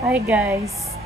Hi guys.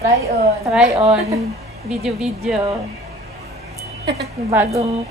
Try on. Try on. Video. Bagong...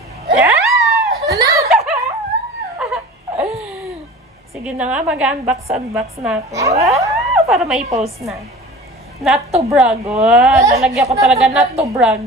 Sige na nga, mag-unbox na ako. Para may post na. Not to brag. Lalagyan ko talaga not to brag.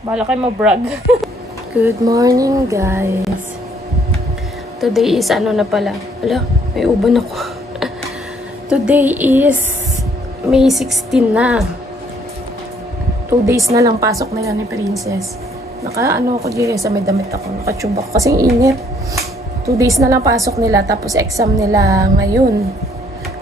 Bahala kayo ma-brag. Good morning guys. Today is ano na pala. Ala, may uban ako. Today is May 16 na. 2 days na lang pasok nila ni Princess. Naka-ano ako dito sa may damit ako. Nakachubak ako kasing init. 2 days na lang pasok nila. Tapos exam nila ngayon.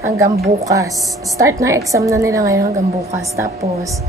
Hanggang bukas. Start na exam na nila ngayon hanggang bukas. Tapos,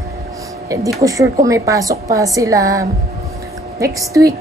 di ko sure kung may pasok pa sila next week.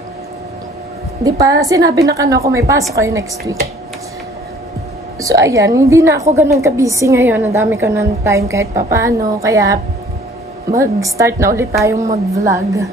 Di pa sinabi na kano kung may pasok kayo next week. So, ayan. Hindi na ako ganun ka-busy ngayon. Ang dami ko ng time kahit papaano. Kaya, mag-start na ulit tayong mag-vlog.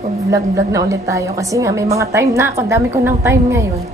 Mag-vlog na ulit tayo. Kasi nga, may mga time na ako. Ang dami ko ng time ngayon.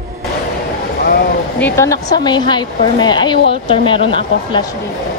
Dito nak sa may Hyper, Walter, meron ako flash dito.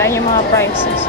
Ayan yung mga prices.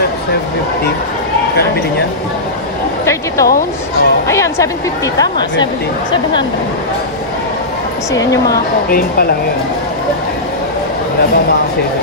750. Kaya bili niya? 32 ounce? Oh. Ayan, 750. Tama. 700. Kasi yan yung mga ko. Cream pa lang yun. Wala ba makasave?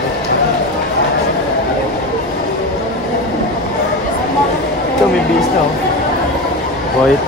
Ito, may base na oh. White.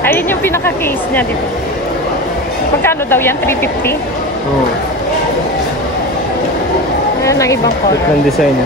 Ayun yung pinaka-case niya, di ba? Magkano daw yan? 350? Oo. Ayan ang ibang color. Ito ng design niya.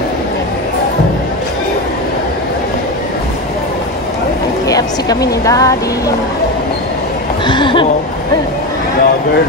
KFC kami ni Daddy. Wow. Vlogger.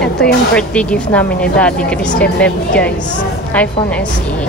Ito yung birthday gift namin ni Daddy Christian Beb, guys. iPhone SE.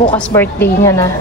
Bukas birthday niya na.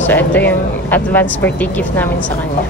So, ito yung advance birthday gift namin sa kanya.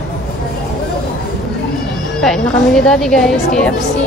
Kain na kami ni Daddy, guys. KFC.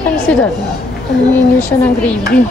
Ay, si Daddy. Humingi siya ng gravy.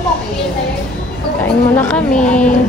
Kain muna kami.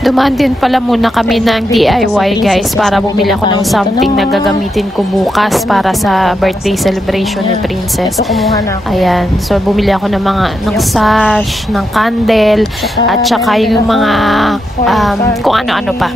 Dumaan din pala muna kami ng DIY guys para bumili ako ng something na gagamitin ko bukas para sa birthday celebration ni Princess. Ayan. So bumili ako ng sash, ng candle, at saka yung mga kung ano-ano pa.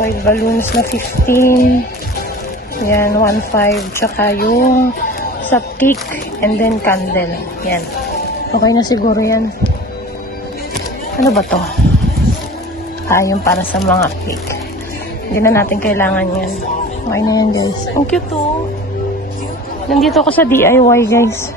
White balloons na 15. Yan, 1.5. Tsaka yung sa pick and then candle. Yan. Okay na siguro yan. Ano ba to? Yung para sa mga cake. Hindi na natin kailangan yan. Okay na yan, guys. Ang cute to. Nandito ako sa DIY, guys.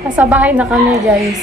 Nasa bahay na kami, guys.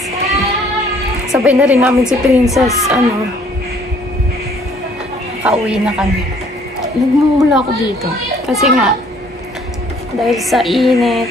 Sabay na rin namin si Princess, kauwi na kami. Nagmumula ako dito. Kasi nga, dahil sa init.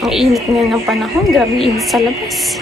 Ang init ngayon ng panahon. Grabe init sa labas.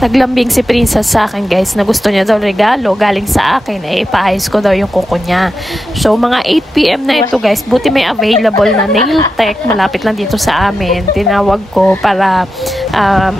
Naglambing si Princess sa akin, guys, na gusto niya daw regalo galing sa akin. Ipaayos ko daw yung kuko niya. So, mga 8 PM na ito, guys. Buti may available na nail tech. Malapit lang dito sa amin. Tinawag ko para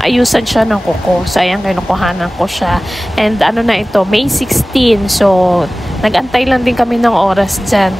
ayusan siya ng kuko. So, ayan, kinukuhanan ko siya. And ano na ito, May 16. So, nag-antay lang din kami ng oras dyan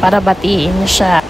para batiin siya.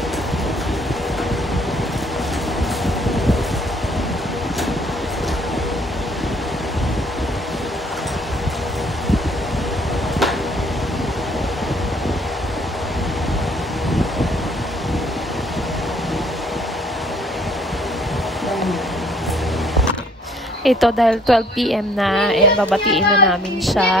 Ito dahil 12 PM na, babatiin na namin siya.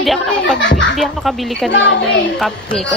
hindi ako nakabili kanina ng cupcake.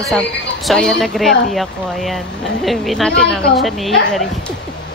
So, ayan, nag-ready ako. Ayan. Binati namin siya ni Hilary.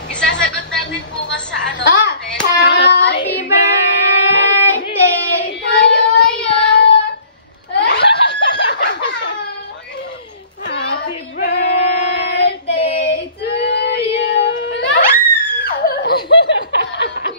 Isasagot natin bukas sa Happy birthday to you! Happy birthday to you!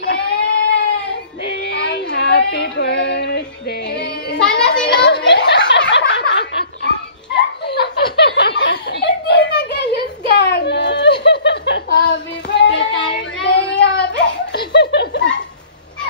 Yeah! birthday. Sana sinabi. Hindi na ganyan, gago. Happy birthday, happy.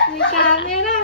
May camera.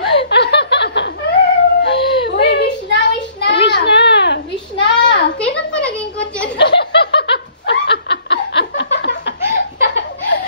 Uy, wish na, wish na. Wish na. Wish na. Kailan pa naging kutya?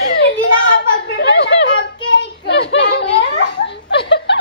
Hindi nakapag-prepare ng cupcake.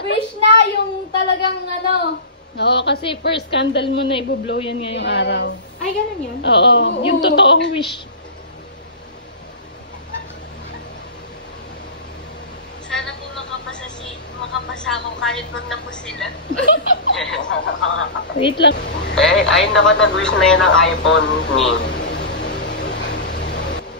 Wish na yung talagang ano. Oo, kasi first candle mo na i-blow yan ngayong araw. Ay, ganun yun? Oo, yung totoong wish. Sana po makapasa ako kahit wag na po sila. Wait lang. Eh, ayun dapat nag-wish na yan ng iPhone ni.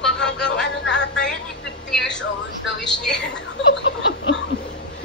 Pag hanggang ano na ata yun, 50 years old, the wish niya.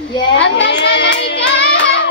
Yes! Handa na na ikaw!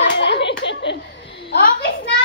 Okay na!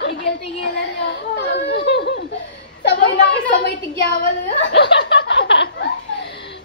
Tigil-tigilan niyo ako. Sabay lang sa may tigyawan na.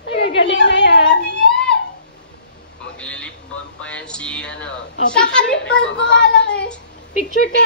Nagagaling na yan. Maglilip balm pa yan si ano. Oh, Kakalipal ko nga lang eh. picture ka.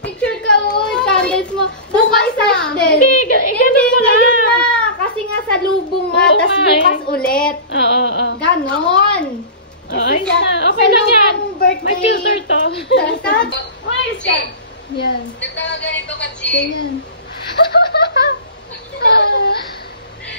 Picture ka, uy. Candles mo. Bukas na. Hindi, ganun mo Ngayon lang. na. Kasi nga sa lubong nga. Oo, Tas nga bukas ulit. Oo, oo. Ganon. Ayos na. Okay lang yan. May filter to. Tantad. Chi, Yan. nagkakaganito ka, Chi. Ganyan.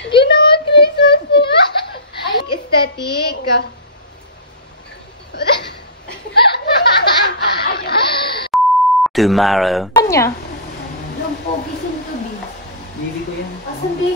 Ginawa Christmas niya. Ay, aesthetic. Tomorrow. Kanya? Yung pogisin to be. Baby ko yan. Asan be?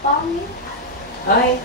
Pangit. Ay!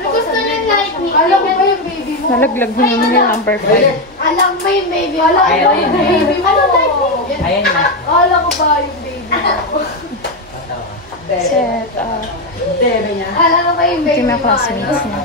Gusto ng lightning. Alam mo ba yung baby mo? Nalaglag mo naman yung number 5. Alam mo yung baby mo? Alam mo yung baby mo? Ano lightning? Ayan yun. Alam ko ba yung baby mo? Set up. Alam mo ba yung baby mo? classmates niya.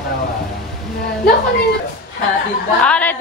Lako nila. Happy Alright.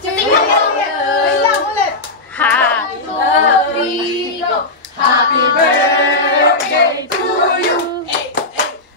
Tingnan mo. Wait lang ulit. Ha! 2, 3, go. Happy birthday to you.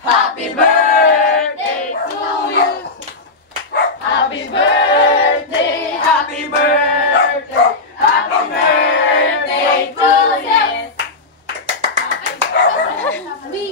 Happy birthday to you. Happy birthday, happy birthday, happy birthday to you.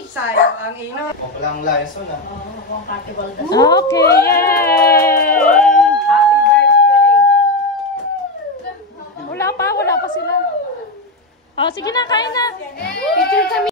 Sayang ang ino. O palang Lionson ah. Okay, yay! Happy birthday! Wala pa sila. Oh, sige na, kain na. Picture kami.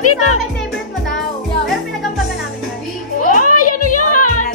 Dito. Favorite mo daw. Pero pinagampagan namin yan. Ay, ano yan?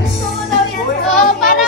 Gusto mo daw yan. Oh, para.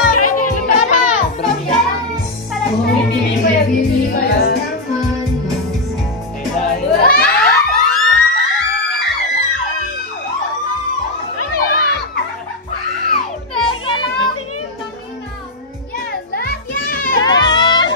Bibili ko yan. Yan, lahat yan!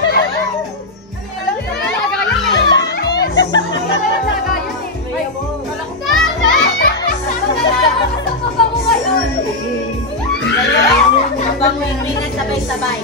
Sabay-sabay.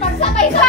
Pagsabay sa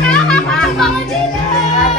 nakakapagpabango din. Ang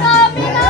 dami na.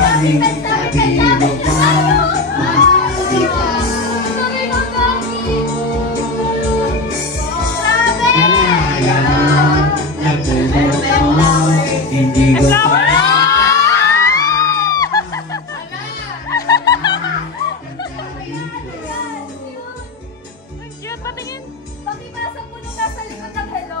Patingin. Pakibasa mo nung nasa likod ng hello.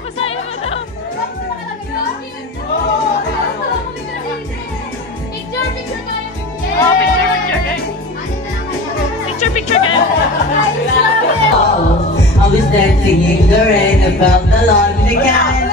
Basahin mo daw. Picture tayo. Oh, picture guys. picture kayo. I was dancing in the rain, I felt alone again.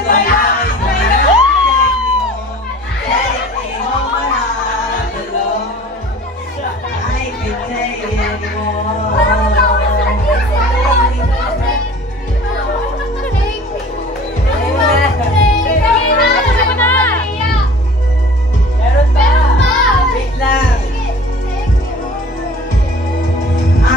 I can't take it anymore.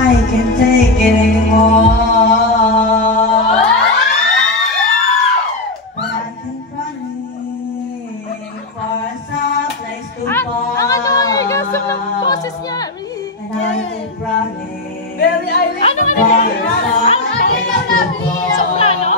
I can't take it anymore. But I keep running for a soft place to fall. Ang ano, gasap ng boses niya. And I keep running Ano for a soft Soprano?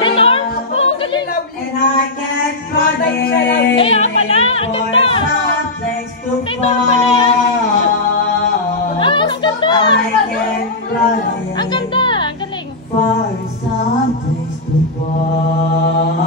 Tenor? Oo, galing. And I keep running Kaya pala, ang for ganda. a soft place to Tenor pala yan. fall. Ang ganda. I keep running Ang ganda, ang galing. for a soft place to fall.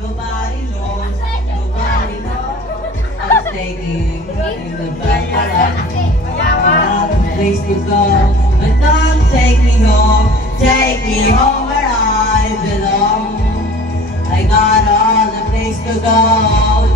Nobody knows, nobody knows. I was taking in the back of a place to go, but don't take me home where I belong. I got all the place to go,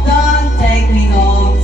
don't take me home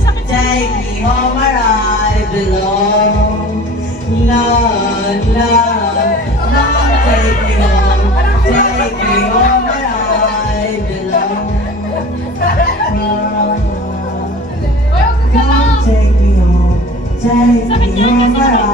where I belong. No, no, don't take me home where I belong. Don't take me home where I belong.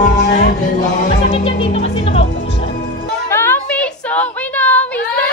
Masakit yan dito kasi nakaupo siya. Na-amaze oh! May na-amaze na!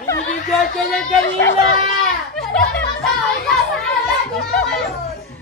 Binibigyan ka ng kanila!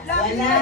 Wala.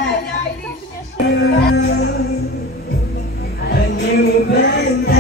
A new band.